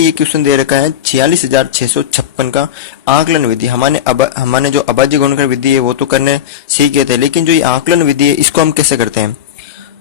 ये क्वेश्चन दे रखा है 46,656 का आकलन विधि। हमने जो अभाज्य गुणनखंड विधि है वो तो करने सीख गए थे, लेकिन जो ये आकलन विधि है इसको हम कैसे करते हैं।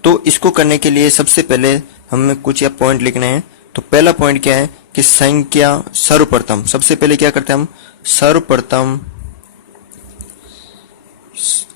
तो इसको करने के लिए सबसे पहले हमें कुछ या पॉइंट लिखने हैं। तो पहला पॉइंट क्या है कि संख्या सर्वप्रथम, सबसे पहले क्या करते हैं हम, सर्वप्रथम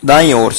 दाईं ओर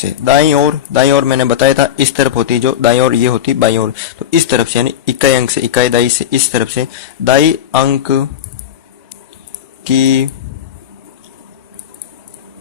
मैंने बताया था इस तरफ होती, जो दाईं ओर ये होती बाईं ओर, तो इस तरफ से यानी इकाई अंक से, इकाई दाई से इस तरफ से दाई अंक की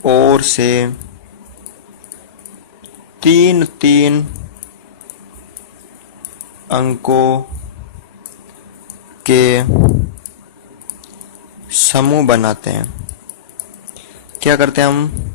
ओर से तीन तीन अंकों के समूह बनाते हैं। क्या करते हैं हम,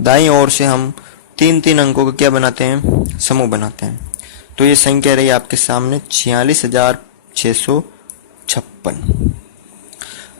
दाईं ओर से हम तीन तीन अंकों का क्या बनाते हैं, समूह बनाते हैं। तो ये संख्या रही आपके सामने 46,656।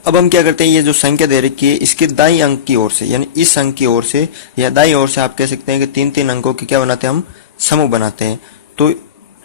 अब हम क्या करते हैं, ये जो संख्या दे रखी है इसके दाईं अंक की ओर से यानी इस अंक की ओर से या दाईं ओर से आप कह सकते हैं कि तीन तीन अंकों के क्या बनाते हैं, हम समूह बनाते हैं। तो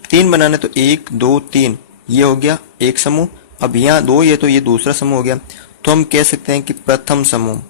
तीन बनाने तो 1 2 3 ये हो गया एक समूह। अब यहाँ 2 ये तो ये दूसरा समूह हो गया। तो हम कह सकते हैं कि प्रथम समूह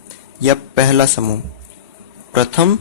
या पहला समूह, प्रथम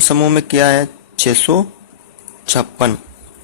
समूह में क्या है 656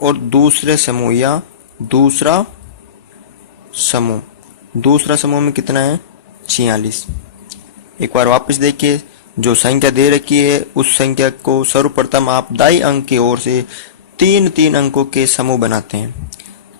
और दूसरे समूह या दूसरा समूह में कितना है 46। एक बार वापस देखिए, जो संख्या दे रखी है उस संख्या को सर्वप्रथम आप दाईं अंक की ओर से तीन तीन अंकों के समूह बनाते हैं।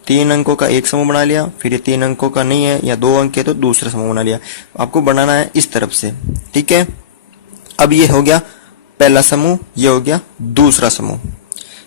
3 अंकों का एक समूह बना लिया, फिर ये 3 अंकों का नहीं है या 2 अंक है तो दूसरा समूह बना लिया। आपको बनाना है इस तरफ से, ठीक है। अब ये हो गया पहला समूह, ये हो गया दूसरा समूह।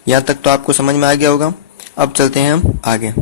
यहां तक तो आपको समझ में आ गया होगा। अब चलते हैं हम आगे।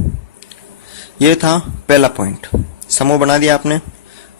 ये था पहला पॉइंट, समूह बना दिया आपने,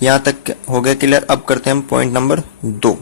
यहां तक हो गया क्लियर। अब करते हैं हम पॉइंट नंबर 2।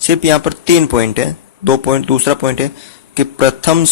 सिर्फ यहां पर 3 पॉइंट है, 2 पॉइंट दूसरा पॉइंट है कि प्रथम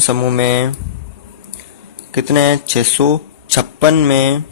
समूह में कितने हैं 656 में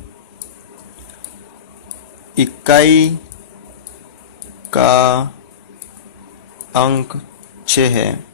इकाई का अंक 6 है।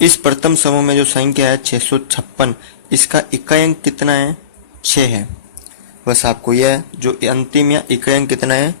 इस प्रथम समूह में जो संख्या है 656, इसका इकाई अंक कितना है 6 है। बस आपको यह जो अंतिम या इकाई अंक कितना है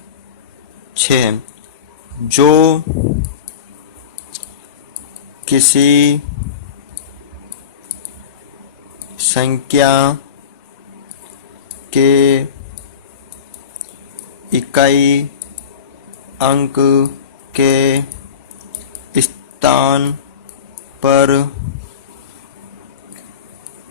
6 है। जो किसी संख्या के इकाई अंक के स्थान पर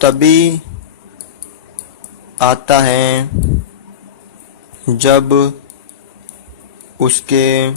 तभी आता है जब उसके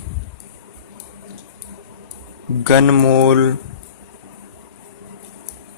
घनमूल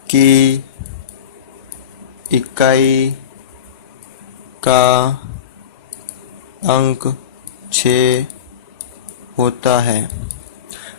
की इकाई का अंक 6 होता है।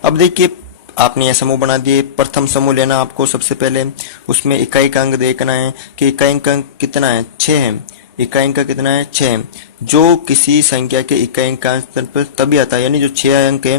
अब देखिए, आपने यह समूह बना दिए। प्रथम समूह लेना आपको, सबसे पहले उसमें इकाई का अंक देखना है कि इकाई का अंक कितना है 6 है। इकाई का कितना है 6 है। जो किसी संख्या के इकाई अंक का स्थान पर तभी आता है, यानी जो 6 अंक है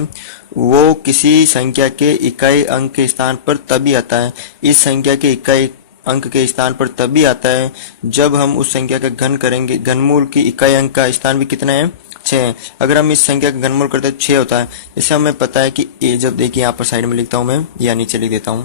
वो किसी संख्या के इकाई अंक के स्थान पर तभी आता है। इस संख्या के इकाई अंक के स्थान पर तभी आता है जब हम उस संख्या का घन करेंगे। घनमूल की इकाई अंक का स्थान भी कितना है 6 है। अगर हम इस संख्या का घनमूल करते हैं 6 होता है। इससे हमें पता है कि ए, जब देखिए यहाँ पर साइड में लिखता हूं मैं या नीचे लिख देता हूं,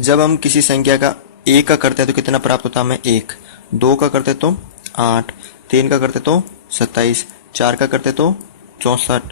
जब हम किसी संख्या का 1 का करते हैं तो कितना प्राप्त होता है हमें 1, 2 का करते तो 8, 3 का करते तो 27, 4 का करते तो 64,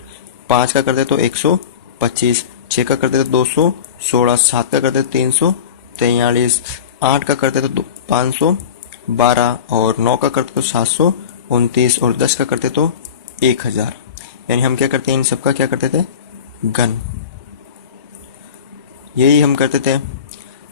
5 का करते तो 125, 6 का करते तो 216, 7 का करते तो 343, 8 का करते तो 512 और 9 का करते तो 729 और 10 का करते तो 1000। यानी हम क्या करते हैं, इन सबका क्या करते थे घन, यही हम करते थे।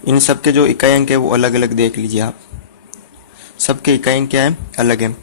इन सबके जो इकाई अंक है वो अलग अलग देख लीजिए आप, सबके इकाई अंक क्या है अलग है।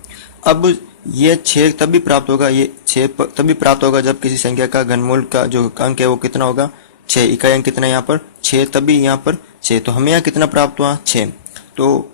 अब ये 6 तभी प्राप्त होगा, ये 6 तभी प्राप्त होगा जब किसी संख्या का घनमूल का जो अंक है वो कितना होगा 6। इकाई अंक कितना है यहाँ पर 6, तभी यहाँ पर 6। तो हमें यहाँ कितना प्राप्त हुआ 6। तो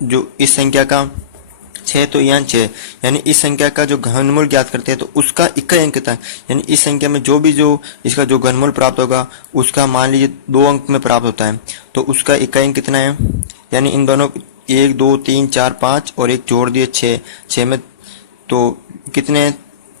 जो इस संख्या का 6 तो यहाँ 6, यानी इस संख्या का जो घनमूल ज्ञात करते हैं तो उसका इकाई अंक कितना है, यानी इस संख्या में जो इसका जो घनमूल प्राप्त होगा उसका मान लीजिए 2 अंक में प्राप्त होता है, तो उसका इकाई अंक कितना है, यानी इन दोनों 1 2 3 4 5 और एक जोड़ दिए 6 में तो कितने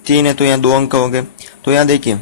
3 है, तो यहाँ 2 अंक हो गए। तो यहाँ देखिए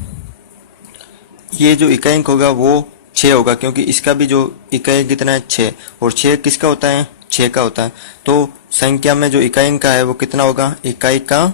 ये जो इकाई अंक होगा वो 6 होगा, क्योंकि इसका भी जो इकाई अंक कितना है 6, और 6 किसका होता है, 6 का होता है। तो संख्या में जो इकाई अंक का है वो कितना होगा, इकाई का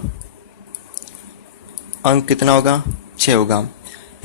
अंक कितना होगा, 6 होगा।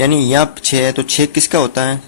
यानी यहाँ 6 है तो 6 किसका होता है,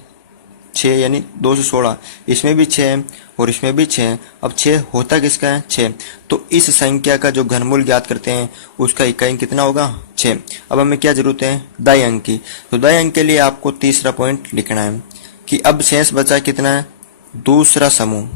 6 यानी 216, इसमें भी 6 है और इसमें भी 6 है। अब 6 होता किसका है, 6। तो इस संख्या का जो घनमूल ज्ञात करते हैं उसका इकाई अंक कितना होगा, 6। अब हमें क्या जरूरत है, दाई अंक की। तो दाई अंक के लिए आपको तीसरा पॉइंट लिखना है कि अब शेष बचा कितना है, दूसरा समूह।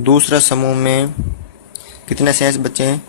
दूसरा समूह में कितने शेष बचे हैं,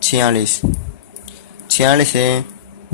46 है।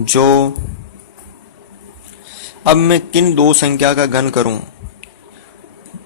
जो अब मैं किन दो संख्या का घन करूं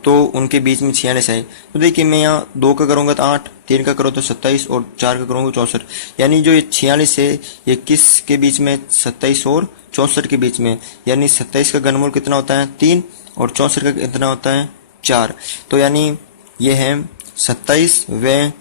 तो उनके बीच में 46 है। तो देखिए मैं यहाँ 2 का करूंगा तो 8, 3 का करो तो 27 और 4 का करूंगा 64। यानी जो ये 46 है ये किस के बीच में, 27 और 64 के बीच में। यानी 27 का घनमूल कितना होता है, 3, और 64 का कितना होता है, 4। तो यानी ये है 27 व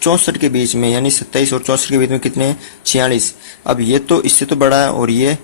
64 के बीच में, यानी 27 और 64 के बीच में कितने, 46। अब ये तो इससे तो बड़ा है और ये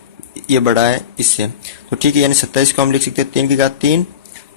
बड़ा है इससे, तो ठीक है। यानी 27 को हम लिख सकते हैं 3 की घात 3,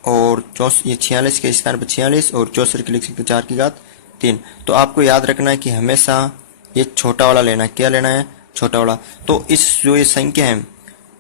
और ये 46 के स्थान पर 46, और 64 के लिख सकते हैं 4 की घात 3। तो आपको याद रखना है कि हमेशा ये छोटा वाला लेना है। क्या लेना है, छोटा वाला। तो इस जो ये संख्या है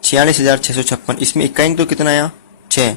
46,656, इसमें इकाई अंक तो कितना आया, 6,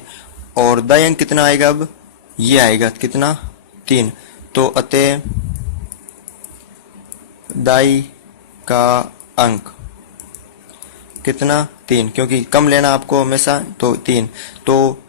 और दाई अंक कितना आएगा, अब ये आएगा कितना, 3। तो अतः दाई का अंक कितना, 3, क्योंकि कम लेना आपको हमेशा, तो 3। तो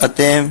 अतः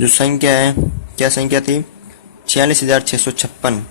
जो संख्या है, क्या संख्या थी, 46,656,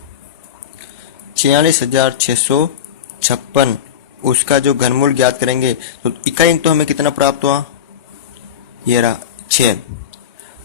46,656, उसका जो घनमूल ज्ञात करेंगे तो इकाई अंक तो हमें कितना प्राप्त हुआ, ये रहा 6,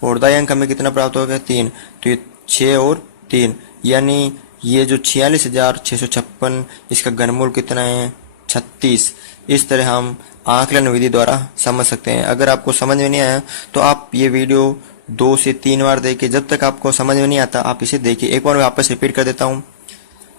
और दाई अंक हमें कितना प्राप्त हो गया, 3। तो ये 6 और 3, यानी ये जो 46,656 इसका घनमूल कितना है, 36। इस तरह हम आकलन विधि द्वारा समझ सकते हैं। अगर आपको समझ में नहीं आया तो आप ये वीडियो 2 से 3 बार देखिए, जब तक आपको समझ में नहीं आता आप इसे देखिए। एक बार मैं वापस रिपीट कर देता हूँ।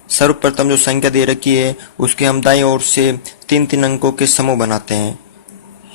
सर्वप्रथम जो संख्या दे रखी है उसके हम दाईं ओर से 3-3 अंकों के समूह बनाते हैं।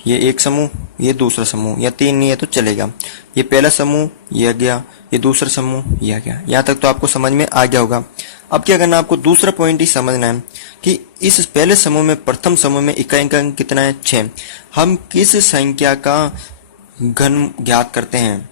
ये एक समूह, ये दूसरा समूह, या 3 नहीं है तो चलेगा। ये पहला समूह ये आ गया, ये दूसरा समूह ये आ गया। यहाँ तक तो आपको समझ में आ गया होगा। अब क्या करना है, आपको दूसरा पॉइंट ही समझना है कि इस पहले समूह में, प्रथम समूह में इकाई अंक कितना है, 6। हम किस संख्या का घन ज्ञात करते हैं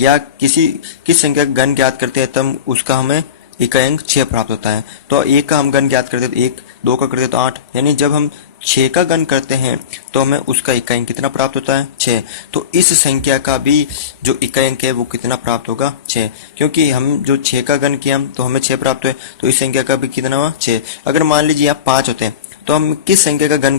या किस संख्या का घन ज्ञात करते हैं तब उसका हमें इकाई अंक 6 प्राप्त होता है। तो 1 का हम घन ज्ञात करते हैं तो 1, 2 का करते तो 8, यानी जब हम 6 का घन करते हैं तो हमें उसका इकाई अंक कितना प्राप्त होता है, 6। तो इस संख्या का भी जो इकाई अंक है वो कितना प्राप्त होगा, 6, क्योंकि हम जो 6 का घन किया तो हमें 6 प्राप्त हुए, तो इस संख्या का भी कितना हुआ, 6। अगर मान लीजिए आप 5 होते हैं तो हम किस संख्या का घन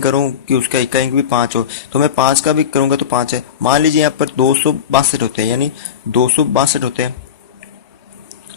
करूं कि उसका इकाई अंक भी 5 हो, तो मैं 5 का भी करूंगा तो 5 है। मान लीजिए यहाँ पर 262 होते हैं, यानी 262 होते हैं,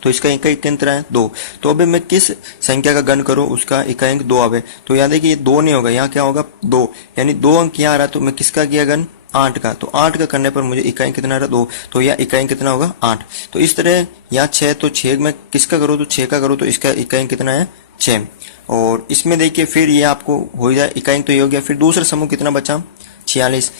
तो इसका इकाई कितना है, 2। तो अभी मैं किस संख्या का घन करूं उसका इकाई अंक 2 आवे, तो याद है कि ये 2 नहीं होगा, यहाँ क्या होगा, 2, यानी 2 अंक यहाँ आ रहा, तो मैं किसका किया घन, 8 का। तो 8 का करने पर मुझे इकाई कितना आ रहा, 2, तो यह इकाई कितना होगा, 8। तो इस तरह यहाँ 6, तो 6 में किसका करूँ, तो 6 का करूँ तो इसका इकाई कितना है, 6। और इसमें देखिए फिर ये आपको हो जाए, इकाई तो ये हो गया। फिर दूसरा समूह कितना बचा, 46।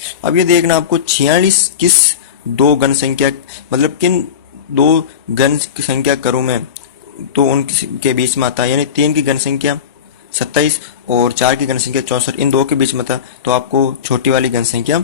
अब ये देखना आपको 46 किस दो घन संख्या, मतलब किन 2 घन संख्या करूं मैं तो उनके बीच में आता है, यानी 3 की घन संख्या 27 और 4 की घन संख्या 64, इन 2 के बीच में था। तो आपको छोटी वाली घन संख्या,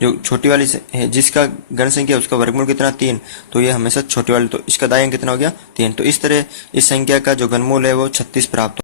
जो छोटी वाली है जिसका घन संख्या उसका वर्गमूल कितना, 3, तो ये हमेशा छोटी वाली, तो इसका दाईं अंक कितना हो गया, 3। तो इस तरह इस संख्या का जो घनमूल है वो 36 प्राप्त